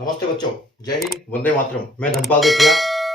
नमस्ते बच्चों, जय हिंद, वंदे मातरम। मैं धनपाल देथिया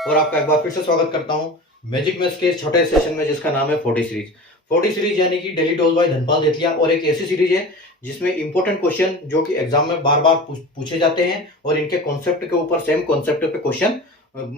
और आपका एक बार फिर से स्वागत करता हूं मैजिक मैथ्स के इस छोटे सेशन में जिसका नाम है 40 सीरीज। 40 सीरीज यानी कि डेली डोज बाय धनपाल देथिया, और एक ऐसी सीरीज है जिसमें इंपॉर्टेंट क्वेश्चन जो कि एग्जाम में बार बार पूछे जाते हैं और इनके कॉन्सेप्ट के ऊपर सेम कॉन्सेप्ट पे क्वेश्चन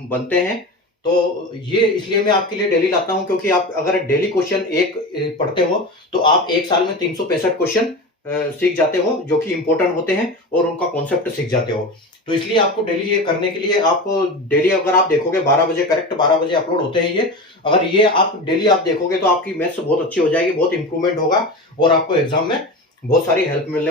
बनते हैं। तो ये इसलिए मैं आपके लिए डेली लाता हूं क्योंकि आप अगर डेली क्वेश्चन एक पढ़ते हो तो आप एक साल में 365 क्वेश्चन सीख जाते हो जो कि इंपॉर्टेंट होते हैं और उनका कॉन्सेप्ट सीख जाते हो। तो इसलिए आपको डेली ये करने के लिए आपको डेली अगर आप देखोगे 12 बजे करेक्ट 12 बजे अपलोड होते हैं ये, अगर ये आप डेली आप देखोगे तो आपकी मैथ्स बहुत अच्छी हो जाएगी, बहुत इंप्रूवमेंट होगा और आपको एग्जाम में बहुत सारी हेल्प मिलने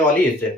वाली है इससे।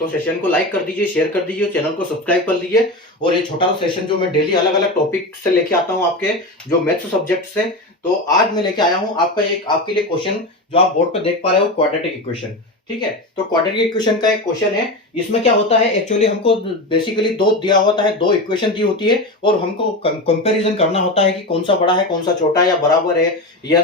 तो सेशन को लाइक कर दीजिए, शेयर कर दीजिए, चैनल को सब्सक्राइब कर लीजिए। और ये छोटा सा सेशन जो मैं डेली अलग अलग टॉपिक से लेके आता हूँ आपके जो मैथ्स सब्जेक्ट से, तो आज मैं लेके आया हूँ आपका एक आपके लिए क्वेश्चन जो आप बोर्ड पे देख पा रहे हो, क्वाड्रेटिक इक्वेशन। ठीक है, तो क्वाड्रेटिक इक्वेशन का एक क्वेश्चन है। इसमें क्या होता है, एक्चुअली हमको बेसिकली दो दिया होता है, दो इक्वेशन दी होती है और हमको कंपैरिजन करना होता है कि कौन सा बड़ा है, कौन सा छोटा है, या बराबर है या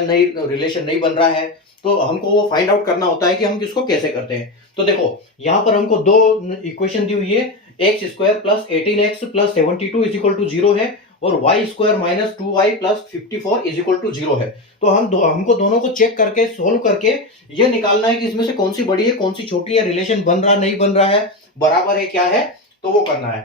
नहीं, रिलेशन नहीं बन रहा है। तो हमको वो फाइंड आउट करना होता है कि हम किसको कैसे करते हैं। तो देखो यहां पर हमको दो इक्वेशन दी हुई है, x square plus 18x plus 72 is equal to 0 है और y square minus 2y plus 54 is equal to 0 है। तो हमको दोनों को चेक करके सोल्व करके ये निकालना है कि इसमें से कौन सी बड़ी है, कौन सी छोटी है, रिलेशन बन रहा नहीं बन रहा है, बराबर है क्या है, तो वो करना है।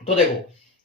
तो देखो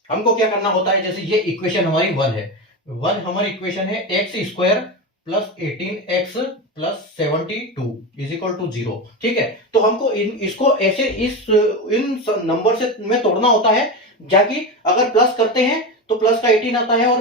हमको क्या करना होता है, जैसे ये इक्वेशन हमारी 1 है, 1 हमारी इक्वेशन है x square plus 18x plus 72 is equal to 0। ठीक है, तो हमको इसको ऐसे इन नंबर से में तोड़ना होता है, जाकि अगर प्लस करते हैं तो प्लस का 18 आता है और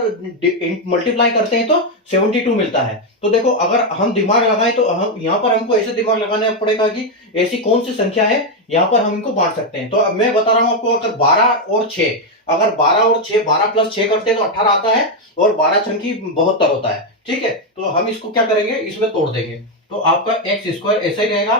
मल्टीप्लाई करते हैं तो 72 मिलता है। तो देखो अगर हम दिमाग लगाएं तो हम यहाँ पर हमको ऐसे दिमाग लगाना पड़ेगा कि ऐसी कौन सी संख्या है यहाँ पर हम इनको बांट सकते हैं। तो अब मैं बता रहा हूं आपको, अगर 12 और 6, अगर 12 और 6 12 प्लस 6 करते हैं तो 18 आता है और 12 छंकी 72 होता है। ठीक है, तो हम इसको क्या करेंगे, इसमें तोड़ देंगे। तो आपका एक्स स्क्वायर ऐसा ही रहेगा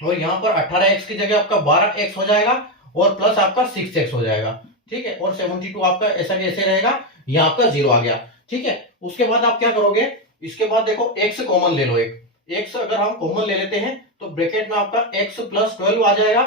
और यहाँ पर 18x की जगह आपका 12x हो जाएगा और प्लस आपका 6x हो जाएगा। ठीक है, और 72 आपका ऐसा कैसे रहेगा, यहाँ आपका 0 आ गया। ठीक है, उसके बाद आप क्या करोगे, इसके बाद देखो x कॉमन ले लो, एक x अगर हम कॉमन ले लेते हैं तो ब्रैकेट में आपका x प्लस 12 आ जाएगा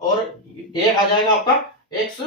और एक आ जाएगा आपका x,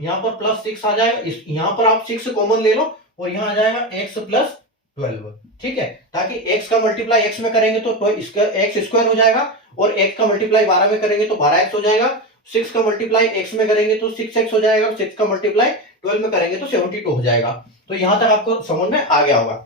यहाँ पर प्लस 6 आ जाएगा, यहाँ पर आप 6 कॉमन ले लो और यहाँ आ जाएगा x प्लस 12। ठीक है, ताकि x का मल्टीप्लाई x में करेंगे तो इसका x स्क्वायर हो जाएगा और x का मल्टीप्लाई 12 में करेंगे तो 12x हो जाएगा, 6 का मल्टीप्लाई x में करेंगे तो 6x हो जाएगा, 6 का मल्टीप्लाई 12 में करेंगे तो 72 हो जाएगा। तो यहां तक आपको समझ में आ गया होगा।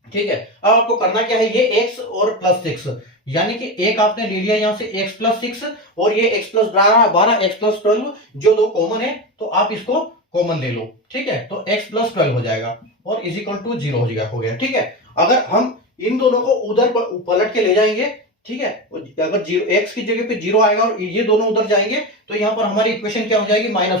ठीक है, अब आपको करना क्या है, ये x और प्लस 6 यानी कि एक आपने ले लिया यहाँ से x प्लस 6 और ये x प्लस 12 x प्लस 12 जो दो कॉमन है तो आप इसको कॉमन ले लो। ठीक है, तो x प्लस 12 हो जाएगा और इज इक्वल टू 0 हो गया। ठीक है, अगर हम इन दोनों को उधर पलट के ले जाएंगे, ठीक है, अगर x की जगह पे 0 आएगा और ये दोनों उधर जाएंगे तो यहाँ पर हमारी इक्वेशन क्या हो जाएगी, माइनस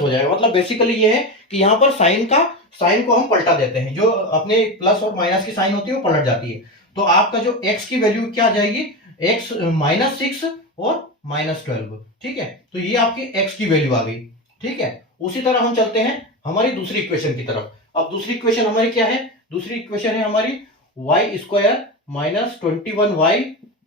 हो जाएगा। मतलब बेसिकली ये है कि यहाँ पर साइन को हम पलटा देते हैं, जो अपने प्लस और माइनस की साइन होती है वो पलट जाती है। तो आपका जो x की वैल्यू क्या आ जाएगी, x माइनस 6 और माइनस 12। ठीक है, तो ये आपकी x की वैल्यू आ गई। ठीक है, उसी तरह हम चलते हैं हमारी दूसरी इक्वेशन की तरफ। अब दूसरी इक्वेशन हमारी क्या है, दूसरी इक्वेशन है हमारी y square minus 21y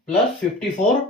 plus 54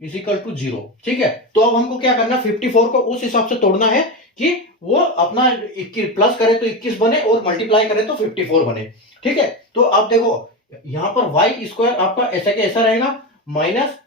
is equal to 0। ठीक है, तो अब हमको क्या करना, 54 को उस हिसाब से तोड़ना है कि वो अपना 21 प्लस करे तो 21 बने और मल्टीप्लाई करे तो 54 बने। ठीक है, तो अब देखो यहां पर वाई स्क्वायर आपका ऐसा के ऐसा रहेगा माइनस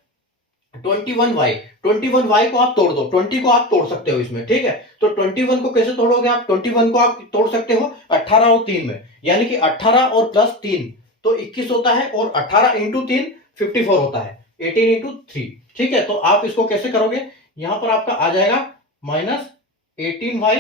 21y को आप तोड़ दो, 20 को आप तोड़ सकते हो इसमें। ठीक है, तो 21 को कैसे तोड़ोगे आप, 21 को आप तोड़ सकते हो 18 और 3 में, यानी कि 18 और प्लस 3 तो 21 होता है और 18 इंटू 3 54 होता है, 18 इंटू 3। ठीक है, तो आप इसको कैसे करोगे, यहां पर आपका आ जाएगा minus 18y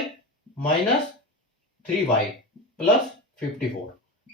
minus 3y plus 54।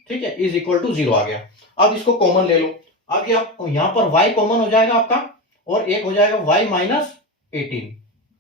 ठीक है, इज इक्वल टू 0 आ गया। अब इसको कॉमन ले लो, अब यहां पर y कॉमन हो जाएगा आपका और एक हो जाएगा y माइनस 18।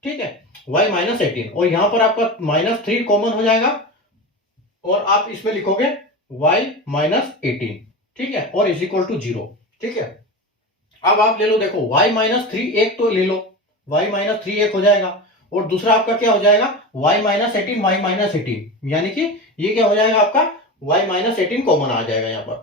ठीक है, y माइनस 18 और यहां पर आपका माइनस 3 कॉमन हो जाएगा और आप इसमें लिखोगे y माइनस 18। ठीक है, और इज इक्वल टू 0। ठीक है, अब आप ले लो, देखो y माइनस 3 एक तो ले लो, y माइनस 3 एक हो जाएगा और दूसरा आपका क्या हो जाएगा y माइनस 18 y माइनस 18, यानी कि ये क्या हो जाएगा आपका y माइनस 18 कॉमन आ जाएगा यहाँ पर,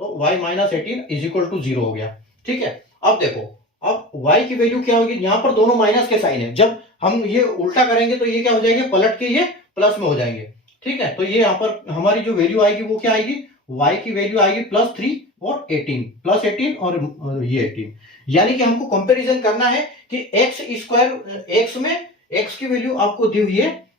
तो y minus 18 is equal to 0 हो गया। ठीक है, अब देखो अब y की वैल्यू क्या होगी, यहां पर दोनों माइनस के साइन है, जब हम ये उल्टा करेंगे तो ये क्या हो जाएंगे, पलट के ये प्लस में हो जाएंगे। ठीक है, तो ये यहाँ पर हमारी जो वैल्यू आएगी वो क्या आएगी, y की वैल्यू आएगी +3 और 18, +18 और ये 18। यानी कि हमको कंपैरिजन करना है कि एक्स स्क्वायर, एक्स में x की वैल्यू आपको दी हुई है,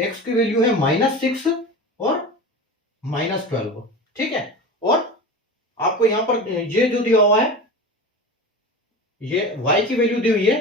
x की वैल्यू है -6 और -12। ठीक है, और आपको यहां पर ये जो दिया हुआ है, ये y की वैल्यू दी हुई है,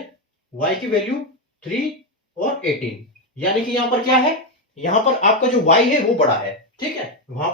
y की वैल्यू 3 और 18। यानी कि यहां पर क्या है, यहां पर आपका जो y है वो बड़ा है। ठीक है,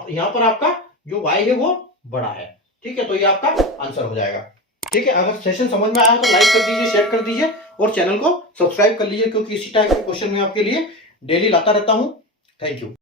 यहां पर आपका जो y है वो बड़ा है। ठीक है, तो ये आपका आंसर हो जाएगा। ठीक है, अगर सेशन समझ में आया तो लाइक कर दीजिए, शेयर कर दीजिए और चैनल को सब्सक्राइब कर लीजिए, क्योंकि इसी टाइप के क्वेश्चन मैं आपके लिए डेली लाता रहता हूं। Thank you.